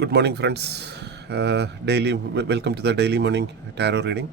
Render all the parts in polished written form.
Good morning friends. Daily welcome to the daily morning tarot reading.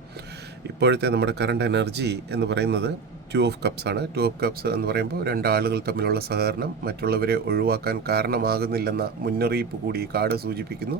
ഇപ്പോഴത്തെ നമ്മുടെ current energy എന്ന് പറയുന്നത് 2 of cups ആണ്. 2 ഓഫ് കപ്സ് എന്ന് പറയുമ്പോൾ രണ്ടാളുകൾ തമ്മിലുള്ള സഹകരണം മറ്റുള്ളവരെ ഒഴിവാക്കാൻ കാരണമാകുന്നില്ലെന്ന മുന്നറിയിപ്പ് കൂടി ഈ കാർഡ് സൂചിപ്പിക്കുന്നു.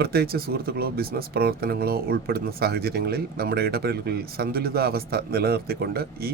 പ്രത്യേകിച്ച് സുഹൃത്തുക്കളോ ബിസിനസ് പ്രവർത്തനങ്ങളോ ഉൾപ്പെടുന്ന സാഹചര്യങ്ങളിൽ നമ്മുടെ ഇടപെടലുകളിൽ സന്തുലിതാവസ്ഥ നിലനിർത്തിക്കൊണ്ട് ഈ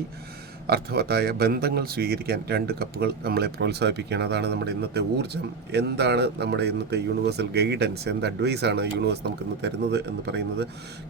അർത്ഥവത്തായ ബന്ധങ്ങൾ സ്വീകരിക്കാൻ 2 കപ്പുകൾ നമ്മളെ പ്രോത്സാഹിപ്പിക്കുകയാണ്. അതാണ് നമ്മുടെ ഇന്നത്തെ ഊർജ്ജം. എന്താണ് നമ്മുടെ ഇന്നത്തെ യൂണിവേഴ്സൽ ഗൈഡൻസ്, എന്ത് അഡ്വൈസാണ് യൂണിവേഴ്സ് നമുക്കിന്ന് തരുന്നത് എന്ന് പറയുന്നത്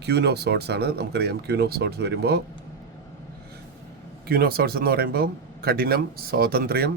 ക്യൂൻ ഓഫ് സോർട്സ് ആണ്. നമുക്കറിയാം ക്യൂൻ ഓഫ് സോർട്സ് വരുമ്പോൾ, ക്യൂൻ ഓഫ് സോർട്സ് എന്ന് പറയുമ്പോൾ കഠിനം, സ്വാതന്ത്ര്യം,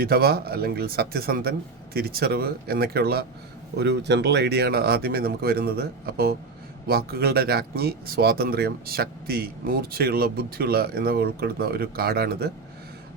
വിധവ അല്ലെങ്കിൽ സത്യസന്ധൻ, തിരിച്ചറിവ് എന്നൊക്കെയുള്ള ഒരു ജനറൽ ഐഡിയ ആണ് ആദ്യമേ നമുക്ക് വരുന്നത്. അപ്പോൾ വാക്കുകളുടെ രാജ്ഞി, സ്വാതന്ത്ര്യം, ശക്തി, മൂർച്ചയുള്ള, ബുദ്ധിയുള്ള എന്നിവ ഉൾക്കൊള്ളുന്ന ഒരു കാർഡാണിത്.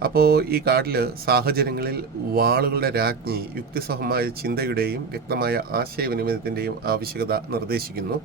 അപ്പോൾ ഈ കാർഡിൽ സാഹചര്യങ്ങളിൽ വാളുകളുടെ രാജ്ഞി യുക്തിസഹമായ ചിന്തയുടെയും വ്യക്തമായ ആശയവിനിമയത്തിൻ്റെയും ആവശ്യകത നിർദ്ദേശിക്കുന്നു.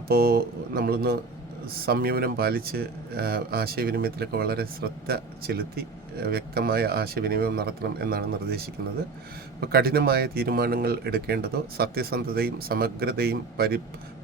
അപ്പോൾ നമ്മളൊന്ന് സംയമനം പാലിച്ച് ആശയവിനിമയത്തിലൊക്കെ വളരെ ശ്രദ്ധ ചെലുത്തി വ്യക്തമായ ആശയവിനിമയം നടത്തണം എന്നാണ് നിർദ്ദേശിക്കുന്നത്. അപ്പോൾ കഠിനമായ തീരുമാനങ്ങൾ എടുക്കേണ്ടതോ സത്യസന്ധതയും സമഗ്രതയും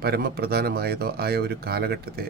പരമപ്രധാനമായതോ ആയ ഒരു കാലഘട്ടത്തെ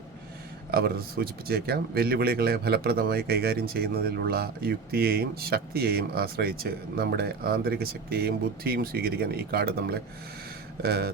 അവർ സൂചിപ്പിച്ചേക്കാം. വെല്ലുവിളികളെ ഫലപ്രദമായി കൈകാര്യം ചെയ്യുന്നതിലുള്ള യുക്തിയെയും ശക്തിയെയും ആശ്രയിച്ച് നമ്മുടെ ആന്തരിക ശക്തിയെയും ബുദ്ധിയും സ്വീകരിക്കാൻ ഈ കാർഡ് നമ്മളെ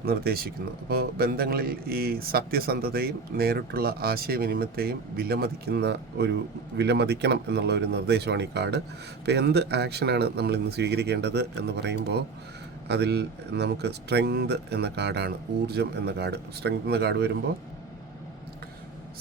നിർദ്ദേശിക്കുന്നു. അപ്പോൾ ബന്ധങ്ങളിൽ ഈ സത്യസന്ധതയും നേരിട്ടുള്ള ആശയവിനിമയത്തെയും വിലമതിക്കണം എന്നുള്ള ഒരു നിർദ്ദേശമാണ് ഈ കാർഡ്. അപ്പോൾ എന്ത് ആക്ഷനാണ് നമ്മളിന്ന് സ്വീകരിക്കേണ്ടത് എന്ന് പറയുമ്പോൾ അതിൽ നമുക്ക് സ്ട്രെങ്ത് എന്ന കാർഡാണ്, ഊർജം എന്ന കാർഡ്. സ്ട്രെങ്ത് എന്ന കാർഡ് വരുമ്പോൾ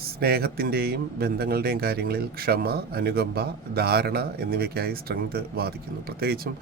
സ്നേഹത്തിൻ്റെയും ബന്ധങ്ങളുടെയും കാര്യങ്ങളിൽ ക്ഷമ, അനുകമ്പ, ധാരണ എന്നിവയ്ക്കായി സ്ട്രെങ്ത് വാദിക്കുന്നു. പ്രത്യേകിച്ചും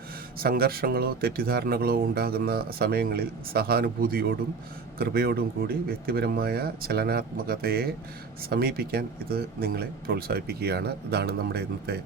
സംഘർഷങ്ങളോ തെറ്റിദ്ധാരണകളോ ഉണ്ടാകുന്ന സമയങ്ങളിൽ സഹാനുഭൂതിയോടും കൃപയോടും കൂടി വ്യക്തിപരമായ ചലനാത്മകതയെ സമീപിക്കാൻ ഇത് നിങ്ങളെ പ്രോത്സാഹിപ്പിക്കുകയാണ്. ഇതാണ് നമ്മുടെ ഇന്നത്തെ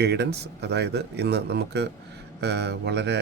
ഗൈഡൻസ്. അതായത് ഇന്ന് നമുക്ക് വളരെ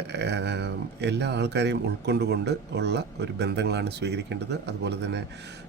എല്ലാ ആൾക്കാരെയും ഉൾക്കൊണ്ടുകൊണ്ട് ഉള്ള ഒരു ബന്ധങ്ങളാണ് സ്വീകരിക്കേണ്ടത്. അതുപോലെ തന്നെ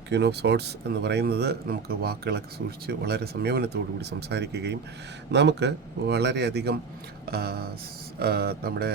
ക്യൂൻ ഓഫ് സോർട്സ് എന്ന് പറയുന്നത് നമുക്ക് വാക്കുകളൊക്കെ സൂക്ഷിച്ച് വളരെ സംയമനത്തോടു കൂടി സംസാരിക്കുകയും നമുക്ക് വളരെയധികം നമ്മുടെ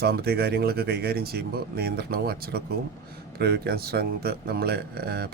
സാമ്പത്തിക കാര്യങ്ങളൊക്കെ കൈകാര്യം ചെയ്യുമ്പോൾ നിയന്ത്രണവും അച്ചടക്കവും പ്രയോഗിക്കാൻ സ്ട്രെങ്ത് നമ്മളെ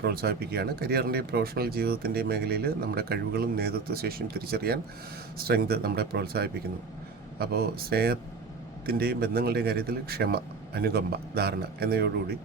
പ്രോത്സാഹിപ്പിക്കുകയാണ്. കരിയറിൻ്റെയും പ്രൊഫഷണൽ ജീവിതത്തിൻ്റെയും മേഖലയിൽ നമ്മുടെ കഴിവുകളും നേതൃത്വ ശേഷിയും തിരിച്ചറിയാൻ സ്ട്രെങ്ത് നമ്മളെ പ്രോത്സാഹിപ്പിക്കുന്നു. അപ്പോൾ സ്നേഹത്തിൻ്റെയും ബന്ധങ്ങളുടെയും കാര്യത്തിൽ ക്ഷമ, അനുകമ്പ, ധാരണ എന്നിവയോടുകൂടി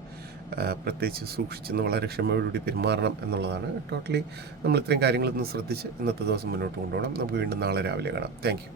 പ്രത്യേകിച്ച് സൂക്ഷിച്ചെന്ന് വളരെ ക്ഷമയോടുകൂടി പെരുമാറണം എന്നുള്ളതാണ്. ടോട്ടലി നമ്മൾ ഇത്രയും കാര്യങ്ങളൊന്ന് ശ്രദ്ധിച്ച് ഇന്നത്തെ ദിവസം മുന്നോട്ട് കൊണ്ടുപോകണം. നമുക്ക് വീണ്ടും നാളെ രാവിലെ കാണാം. Thank you.